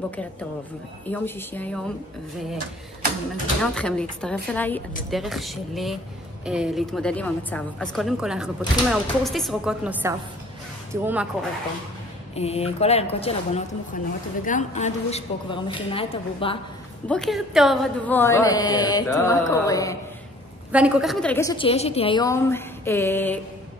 בוקר טוב, יום שישי היום, ואני מזמינה אתכם להצטרף אליי על הדרך שלי להתמודד עם המצב. אז קודם כל אנחנו פותחים היום קורס תסרוקות נוסף. תראו מה קורה פה. כל הערכות של הבנות מוכנות, וגם אדבוש פה כבר מכינה את הבובה. בוקר טוב, אדבון, מה קורה? ואני כל כך מתרגשת שיש איתי היום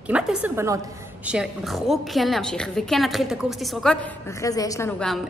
כמעט 10 בנות שבחרו כן להמשיך וכן להתחיל את הקורס תסרוקות, ואחרי זה יש לנו גם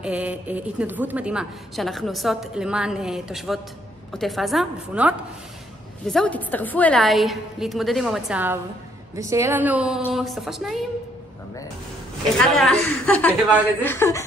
התנדבות מדהימה שאנחנו עושות למען תושבות עוטף עזה, מפונות. וזהו, תצטרפו אליי להתמודד עם המצב, ושיהיה לנו סופש נעים.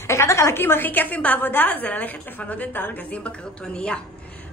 אחד החלקים הכי כיפים בעבודה זה ללכת לפנות את הארגזים בקרטוניה.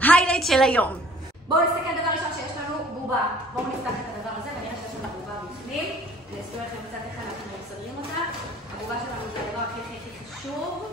היילייט של היום. בואו נסתכל דבר ראשון שיש לנו בובה. בואו נפתח את הדבר הזה ונראה שיש לנו בובה בפנים. אני אסתור לכם קצת איך אנחנו מסדרים אותה. הבובה שלנו זה הדבר הכי חשוב.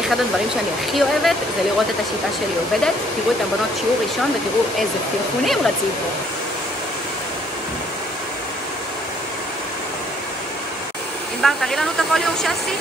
אחד הדברים שאני הכי אוהבת זה לראות את השיטה שלי עובדת. תראו את הבנות שיעור ראשון ותראו איזה פרחונים רצים פה. ענבר, תראי לנו את הווליום שעשית.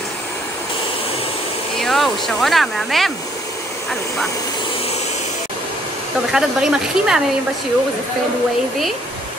יואו, שרונה, מהמם. אלופה. טוב, אחד הדברים הכי מהממים בשיעור זה פן וייבי.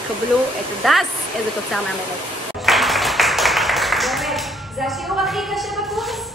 קבלו את הדס, איזה תוצאה מהממת. זה השיעור הכי קשה בקורס?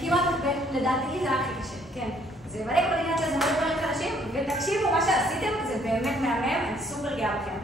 כמעט, לדעתי לי זה הכי קשה, כן. זה מלא קואורדינציה, זה מלא דברים חדשים, ותקשיבו, מה שעשיתם זה באמת מהמם, אני סופר גאה בכם.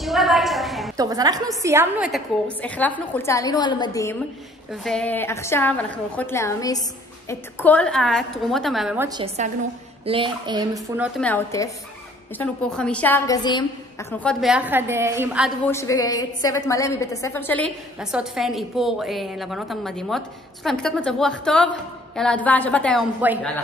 שיעורי בית שלכם. טוב, אז אנחנו סיימנו את הקורס, החלפנו חולצה, עלינו על מדים, ועכשיו אנחנו הולכות להעמיס את כל התרומות המהממות שהשגנו למפונות מהעוטף. יש לנו פה 5 ארגזים, אנחנו הולכות ביחד עם אדבוש וצוות מלא מבית הספר שלי, לעשות פן איפור לבנות המדהימות. יש להם קצת מצב רוח טוב, יאללה אדווה, שבת היום, בואי. יאללה.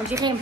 ממשיכים.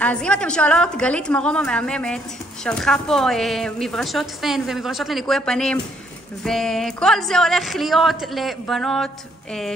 אז אם אתם שואלות, גלית מרום המהממת שלחה פה מברשות פן ומברשות לניקוי הפנים, וכל זה הולך להיות לבנות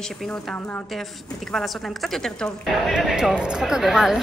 שפינו אותם מהעוטף, בתקווה לעשות להם קצת יותר טוב. טוב, צחוק הגורל.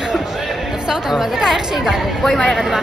תפסה אותנו בזקה, איך שהגענו. בואי מהר אדווה.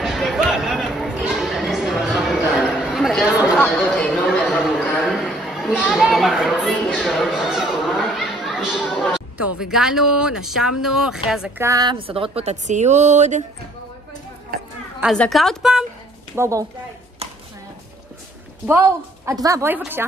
טוב, הגענו, נשמנו, אחרי הזקה, מסדרות פה את הציוד. הזקה עוד פעם? בואו. בואו, אדווה, בואי בבקשה.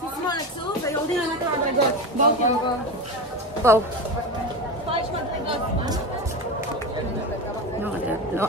שמאל עצוב ויורדים למטה מדרגות. בואו. פה יש מדרגות.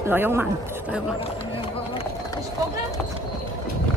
לא יאומן, פשוט לא יאומן. יש פה גם?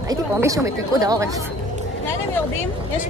הייתי פה מישהו מפיקוד העורף. לאן הם יורדים? יש...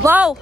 בואו!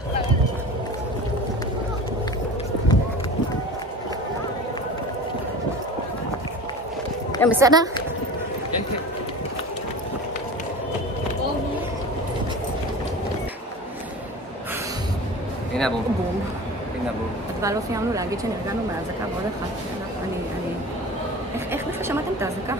הם בסדר? כן, כן. הנה הבום. הנה הבום. אדווה, לא סיימנו להגיד שנרגענו מהאזעקה בעוד אחת. איך בכלל שמעתם את האזעקה?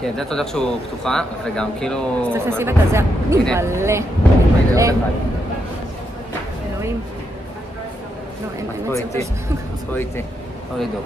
כן, זה תודה שהוא פתוחה, וגם כאילו... צריך לשים את הזה. נמלא. אלוהים. לא, הם יוצאים את זה. בואי איתי. לא לדאוג.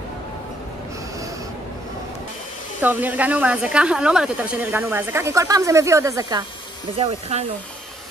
טוב, נרגענו מהאזעקה. אני לא אומרת יותר שנרגענו מהאזעקה, כי כל פעם זה מביא עוד אזעקה. וזהו, התחלנו.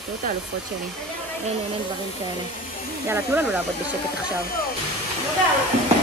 תראו את האלופות שלי. אין דברים כאלה. יאללה, תנו לנו לעבוד בשקט עכשיו.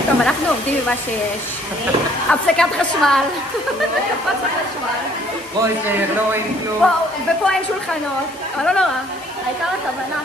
טוב, אנחנו עובדים ממה שיש. הפסקת חשמל. בואי, לא רואים כלום. ופה אין שולחנות. אבל לא נורא. העיקר הכוונה.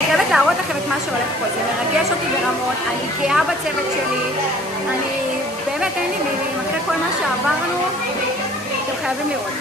אני חייבת להראות לכם את מה שהולך פה, זה מרגש אותי ברמות, אני גאה בצוות שלי, אני באמת אין לי מילים, אחרי כל מה שעברנו, אתם חייבים לראות.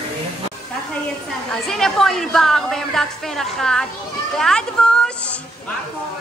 אז הנה פה ענבר בעמדת פן אחת, ואדבוש,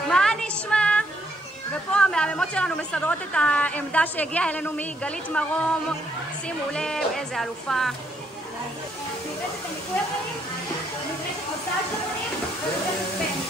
מה נשמע? ופה המהממות שלנו מסדרות את העמדה שהגיעה אלינו מגלית מרום, שימו לב איזה אלופה. נבדקת את הניקוי הפנים, נבדקת מסאז' הפנים, ונבדקת פן.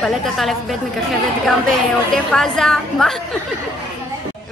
פלטת א' ב' מככבת גם בעוטף עזה. מה?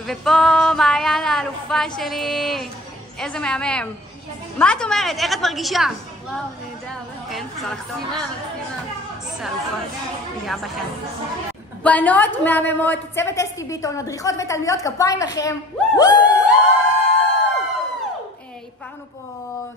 ופה מעיין האלופה שלי. איזה מהמם. מה את אומרת? איך את מרגישה? וואו, נהדר. כן, צלח טוב. מקסימה. סלפות. גאה בכם. בנות מהממות, צוות אסתי ביטון, מדריכות ותלמידות, כפיים לכם. איפרנו פה,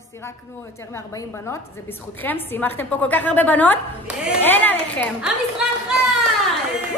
סירקנו יותר מ-40 בנות, זה בזכותכם, שימחתם פה כל כך הרבה בנות, אין עליכם. עם ישראל חי!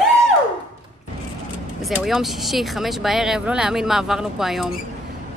זהו, יום שישי, 5 בערב, לא להאמין מה עברנו פה היום.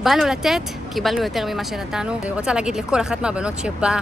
באנו לתת, קיבלנו יותר ממה שנתנו. אני רוצה להגיד לכל אחת מהבנות שבאה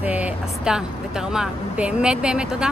ועשתה ותרמה, באמת באמת תודה.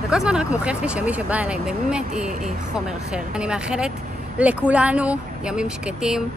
וכל הזמן רק מוכיח לי שמי שבא אליי באמת היא חומר אחר. אני מאחלת לכולנו ימים שקטים,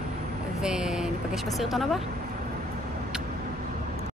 וניפגש בסרטון הבא.